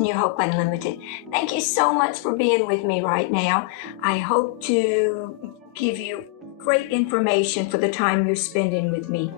New Hope Unlimited. Thank you so much for being with me right now. I hope to give you great information for the time you're spending with me.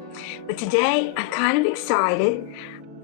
But today, I'm kind of excited.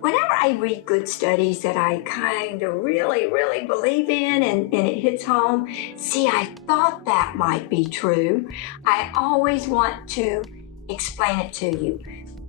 Whenever I read good studies that I kind of really believe in and it hits home, see, I thought that might be true. I always want to explain it to you.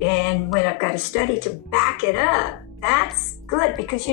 And when I've got a study to back it up, that's good because,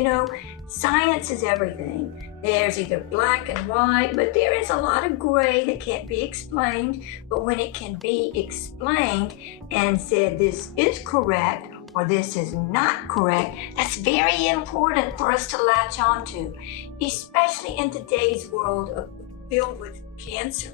science is everything. There's either black and white, but there is a lot of gray that can't be explained. But when it can be explained and said this is correct or this is not correct, that's very important for us to latch onto, especially in today's world filled with cancer.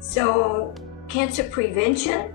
So cancer prevention.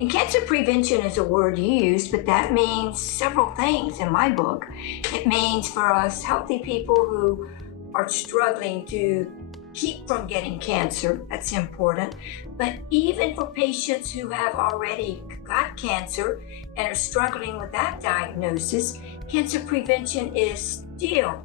And cancer prevention is a word used, but that means several things in my book. It means for us healthy people who are struggling to keep from getting cancer, that's important. But even for patients who have already got cancer and are struggling with that diagnosis, cancer prevention is still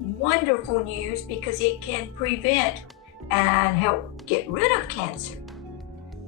wonderful news because it can prevent and help get rid of cancer.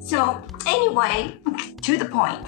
So anyway, to the point,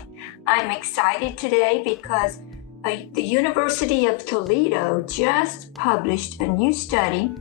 I'm excited today because the University of Toledo just published a new study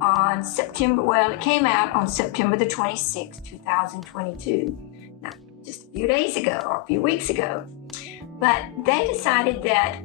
on it came out on September the 26th, 2022. Now, just a few days ago or a few weeks ago. But they decided that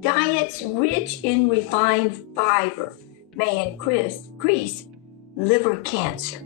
diets rich in refined fiber may increase liver cancer.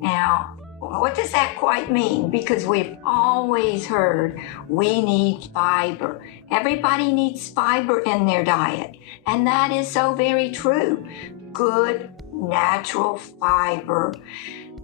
Now, what does that quite mean? Because we've always heard we need fiber. Everybody needs fiber in their diet. And that is so very true. Good, natural fiber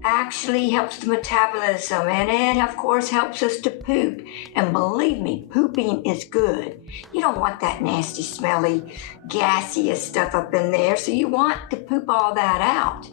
actually helps the metabolism. And it, of course, helps us to poop. And believe me, pooping is good. You don't want that nasty, smelly, gaseous stuff up in there. So you want to poop all that out.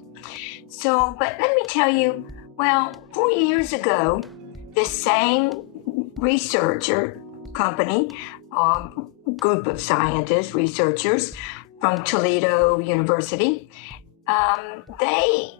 So, but let me tell you, 4 years ago, this same researcher company, group of scientists, researchers from Toledo University, the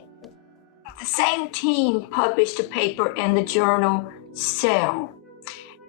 same team published a paper in the journal Cell.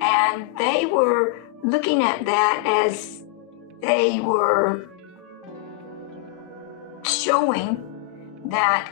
And they were looking at that as they were showing that.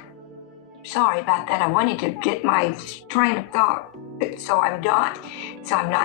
Sorry about that. I wanted to get my train of thought, so I'm not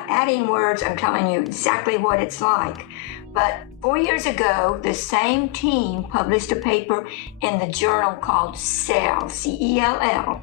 adding words. I'm telling you exactly what it's like. But 4 years ago, the same team published a paper in the journal called Cell, C-E-L-L,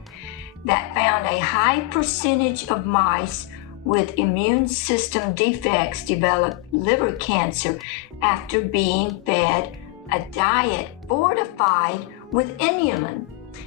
that found a high percentage of mice with immune system defects developed liver cancer after being fed a diet fortified with inulin.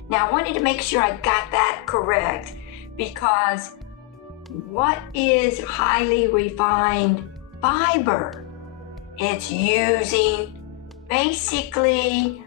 Now, I wanted to make sure I got that correct because what is highly refined fiber? It's using basically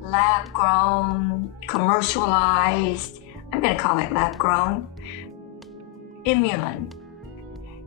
lab-grown, commercialized, I'm going to call it lab-grown, inulin.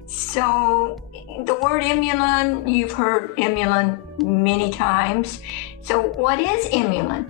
So the word inulin, you've heard inulin many times. So what is inulin?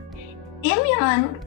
Inulin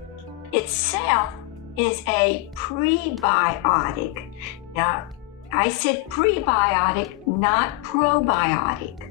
itself is a prebiotic. Now, I said prebiotic, not probiotic.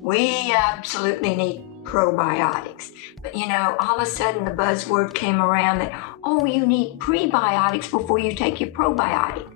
We absolutely need probiotics. But all of a sudden the buzzword came around that, you need prebiotics before you take your probiotic.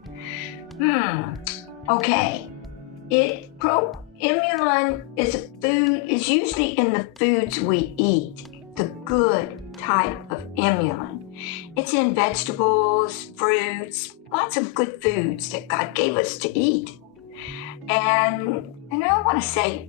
Okay. Inulin is usually in the foods we eat, the good type of inulin. It's in vegetables, fruits, lots of good foods that God gave us to eat. And I want to say,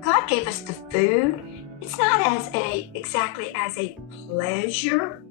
God gave us the food. It's not exactly as a pleasure.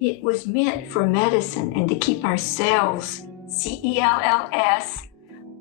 It was meant for medicine and to keep our cells, cells,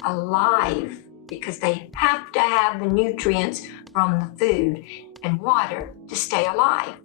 alive, because they have to have the nutrients from the food and water to stay alive.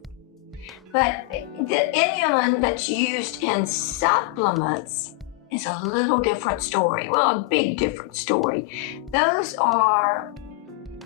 But the inulin that's used in supplements is a little different story. Well, a big different story. Those are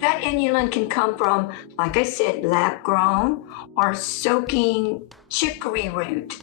that inulin can come from, like I said, lab-grown or soaking chicory root.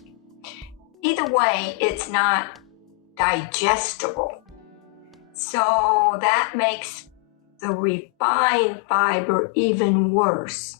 Either way, it's not digestible. So that makes the refined fiber even worse.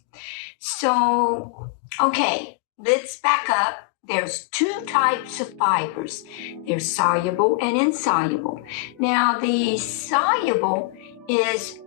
So, okay, let's back up. There's two types of fibers. There's soluble and insoluble. Now, the soluble is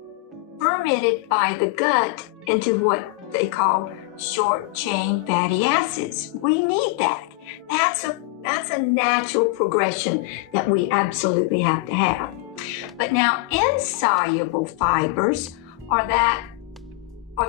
fermented by the gut into what they call short-chain fatty acids. We need that. That's a natural progression that we absolutely have to have. But now, insoluble fibers are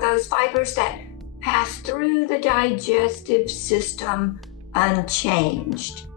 those fibers that pass through the digestive system unchanged.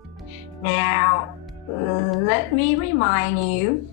Now, let me remind you,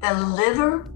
the liver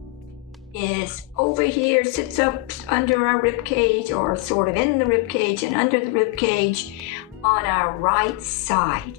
is over here, sits up under our rib cage, or sort of in the rib cage and under the rib cage on our right side.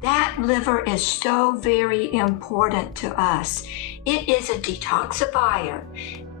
That liver is so very important to us. It is a detoxifier.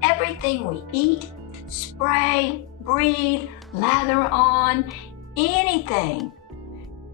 Everything we eat, spray, breathe, lather on, anything,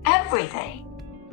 everything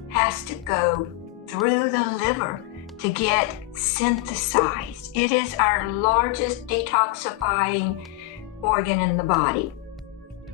has to go through the liver to get synthesized. It is our largest detoxifying organ in the body.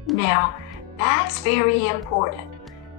Now, that's very important.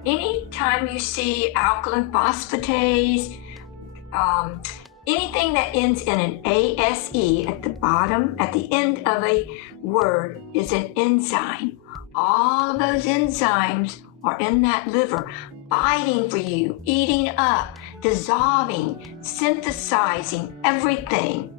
Anytime you see alkaline phosphatase, anything that ends in an ASE at the bottom, at the end of a word, is an enzyme. All of those enzymes are in that liver, fighting for you, eating up, dissolving, synthesizing everything.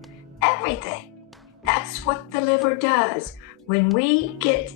That's what the liver does. When we get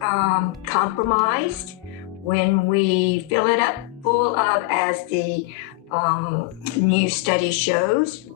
compromised, when we fill it up full of, as the new study shows,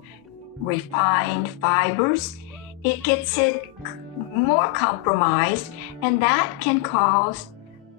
refined fibers, it gets it more compromised, and that can cause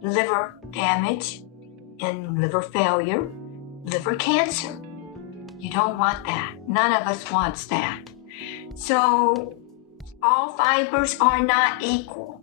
liver damage and liver failure, liver cancer. You don't want that. None of us wants that. So all fibers are not equal.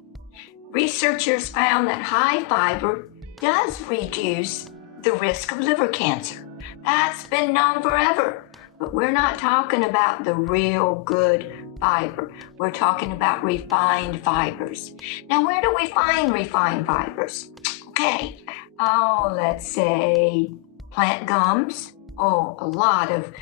Researchers found that high fiber does reduce the risk of liver cancer. That's been known forever, but we're not talking about the real good fiber. We're talking about refined fibers. Now, where do we find refined fibers? Okay, let's say plant gums. A lot of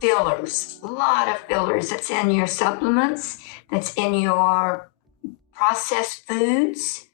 fillers that's in your supplements, that's in your processed foods.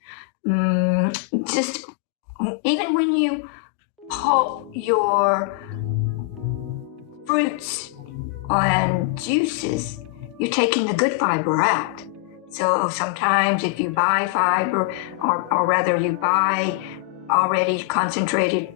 Just even when you pulp your fruits and juices, you're taking the good fiber out. So sometimes if you buy fiber, or rather you buy already concentrated,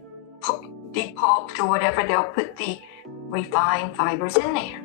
depulped or whatever, they'll put the refined fibers in there.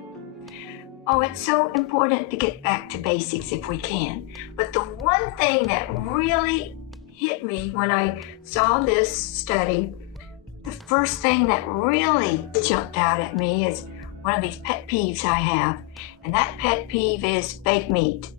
It's so important to get back to basics if we can. But the one thing that really hit me when I saw this study, the first thing that really jumped out at me is one of these pet peeves I have. And that pet peeve is fake meat.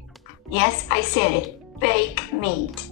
Yes, I said it, fake meat.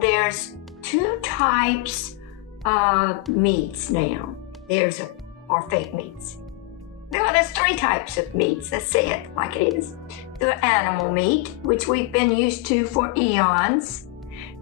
There's two types of meats now. Or fake meats. There's three types of meats. Let's say it like it is. The animal meat, which we've been used to for eons.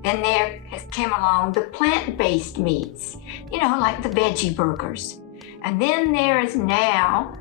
Then there came along the plant-based meats, like the veggie burgers. And then there is now,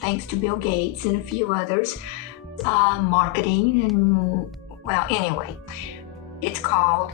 thanks to Bill Gates and a few others, marketing and, anyway, it's called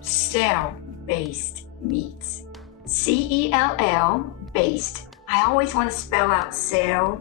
cell-based meats. CELL based. I always want to spell out cell,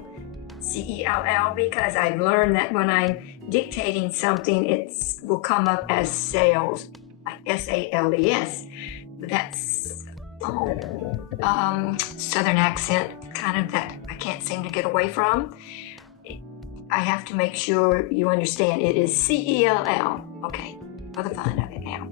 CELL, because I've learned that when I'm dictating something, it will come up as sales, like SALES. But that's Southern accent, kind of, that I can't seem to get away from. I have to make sure you understand it is CELL, okay, for the fun of it now.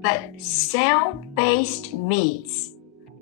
But cell-based meats,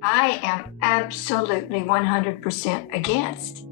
I am absolutely 100% against.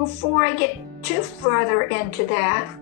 before I get too further into that,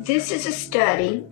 this is a study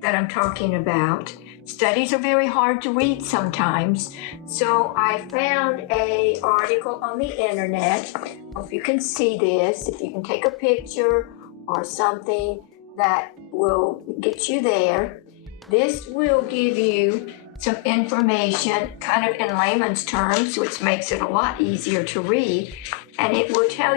that I'm talking about. Studies are very hard to read sometimes, so I found an article on the internet. If you can see this, if you can take a picture or something that will get you there, this will give you some information kind of in layman's terms, which makes it a lot easier to read, and it will tell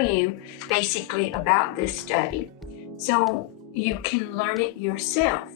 you basically about this study so you can learn it yourself.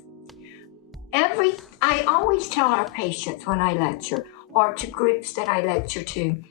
I always tell our patients when I lecture, or to groups that I lecture to,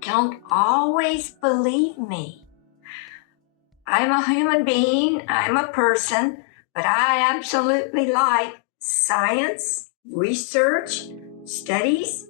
don't always believe me. I'm a human being, I'm a person, but I absolutely like science, research, studies,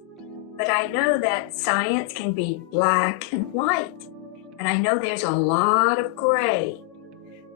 but I know that science can be black and white, and I know there's a lot of gray.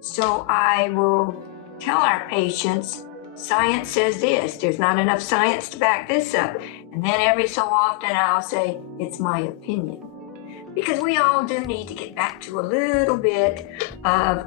So I will tell our patients, science says this, there's not enough science to back this up. And then every so often I'll say, it's my opinion. Because we all do need to get back to a little bit of,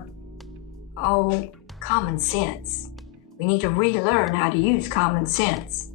common sense. We need to relearn how to use common sense.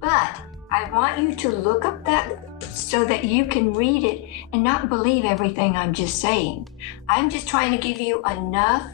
But I want you to look up that so that you can read it and not believe everything I'm just saying. I'm just trying to give you enough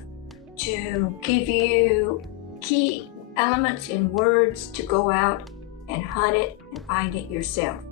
to give you key elements in words to go out and hunt it and find it yourself.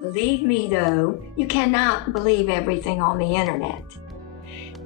Believe me though, you cannot believe everything on the internet.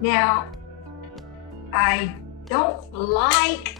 Now, I don't like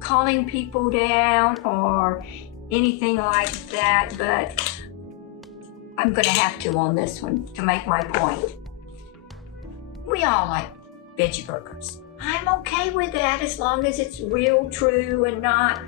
calling people down or anything like that, but I'm gonna have to on this one to make my point. We all like veggie burgers. I'm okay with that as long as it's real true and not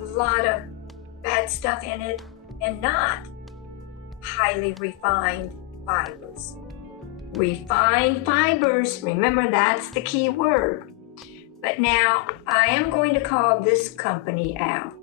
a lot of bad stuff in it and not highly refined fibers. Refined fibers, remember that's the key word. But now I am going to call this company out.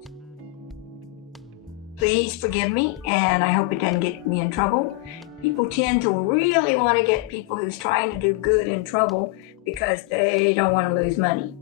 Please forgive me, and I hope it doesn't get me in trouble. People tend to really want to get people who's trying to do good in trouble because they don't want to lose money.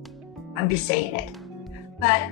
I'm just saying it. But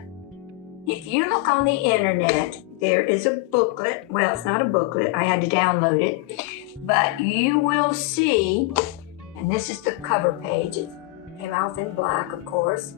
if you look on the internet, there is a booklet. Well, it's not a booklet. I had to download it. But you will see, and this is the cover page. It came out in black, of course.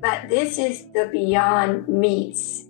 But this is the Beyond Meats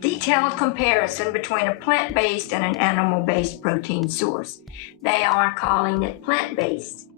detailed comparison between a plant-based and an animal-based protein source. They are calling it plant-based.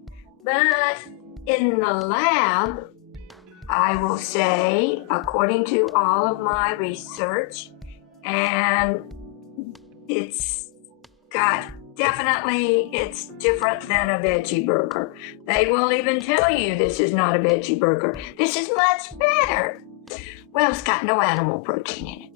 But in the lab, I will say, according to all of my research, and it's different than a veggie burger. They will even tell you this is not a veggie burger. This is much better. Well, it's got no animal protein in it.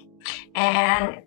And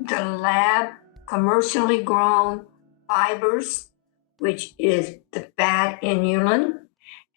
the lab commercially grown fibers, which is the bad inulin,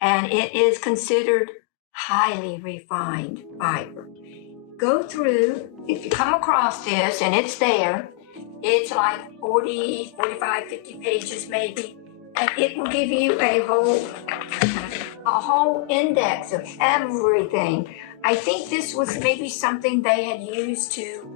and it is considered highly refined fiber. Go through, if you come across this, and it's there, it's like 40, 45, 50 pages maybe, and it will give you a whole index of everything. I think this was maybe something they had used to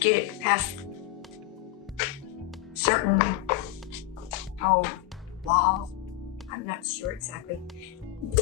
get it past certain laws. I'm not sure exactly.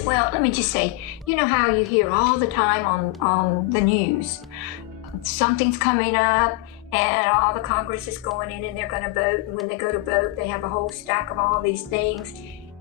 Well, let me just say, you know how you hear all the time on the news, something's coming up and all the Congress is going in and they're going to vote. And when they go to vote, they have a whole stack of all these things.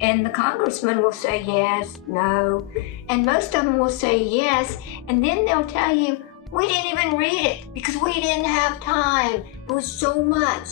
And the congressman will say yes, no, and most of them will say yes, and then they'll tell you, we didn't even read it because we didn't have time. It was so much.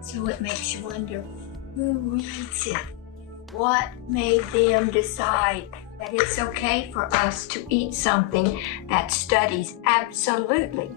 So it makes you wonder, who reads it? What made them decide that it's okay for us to eat something that studies absolutely,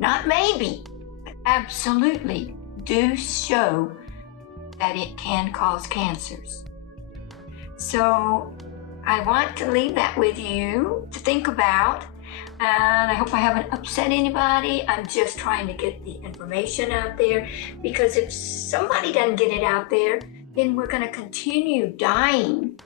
not maybe, but absolutely do show that it can cause cancers? So I want to leave that with you to think about. And I hope I haven't upset anybody. I'm just trying to get the information out there, because if somebody doesn't get it out there, then we're going to continue dying.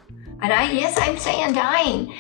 And yes, I'm saying dying.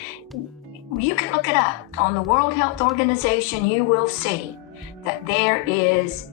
You can look it up on the World Health Organization. You will see that there is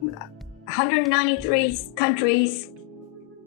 193 countries,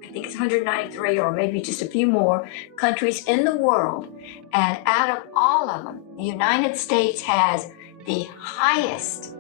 I think it's 193 or maybe just a few more countries in the world. And out of all of them, the United States has the highest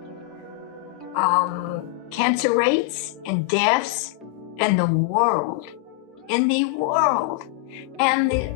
cancer rates and deaths in the world. And the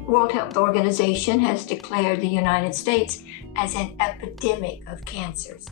World Health Organization has declared the United States as an epidemic of cancers.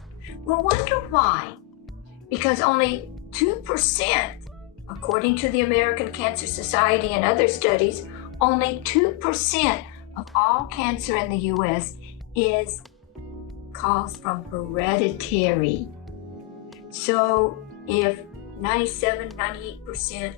We'll wonder why. Because only 2%, according to the American Cancer Society and other studies, only 2% of all cancer in the U.S. is caused from hereditary. So if 98%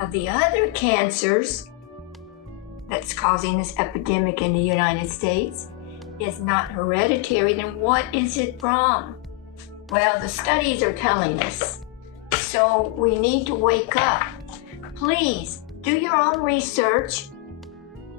of the other cancers that's causing this epidemic in the United States is not hereditary, then what is it from? Well, the studies are telling us. So we need to wake up. Please do your own research.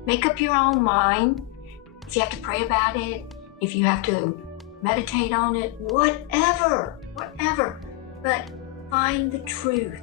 Make up your own mind. If you have to pray about it, if you have to meditate on it, whatever. But find the truth.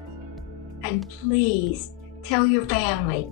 And please tell your family,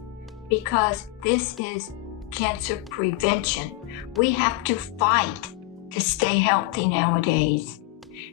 because this is cancer prevention. We have to fight to stay healthy nowadays.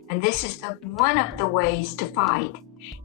And this is one of the ways to fight,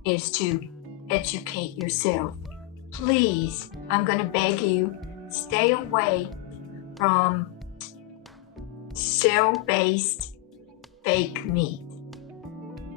is to educate yourself. Please, I'm going to beg you, stay away from cell-based fake meat.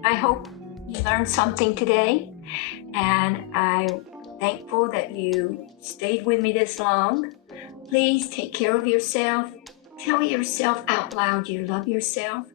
I hope you learned something today, and I'm thankful that you stayed with me this long. Please take care of yourself. Tell yourself out loud you love yourself,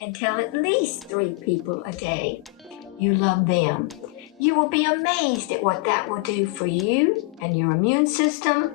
and tell at least 3 people a day you love them. You will be amazed at what that will do for you and your immune system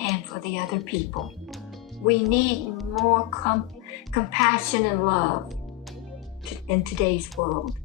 and for the other people. We need more compassion and love in today's world.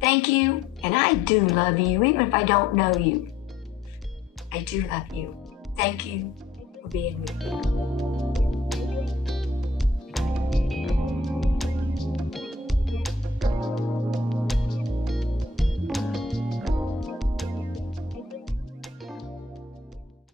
Thank you, and I do love you, even if I don't know you. I do love you. Thank you for being with me.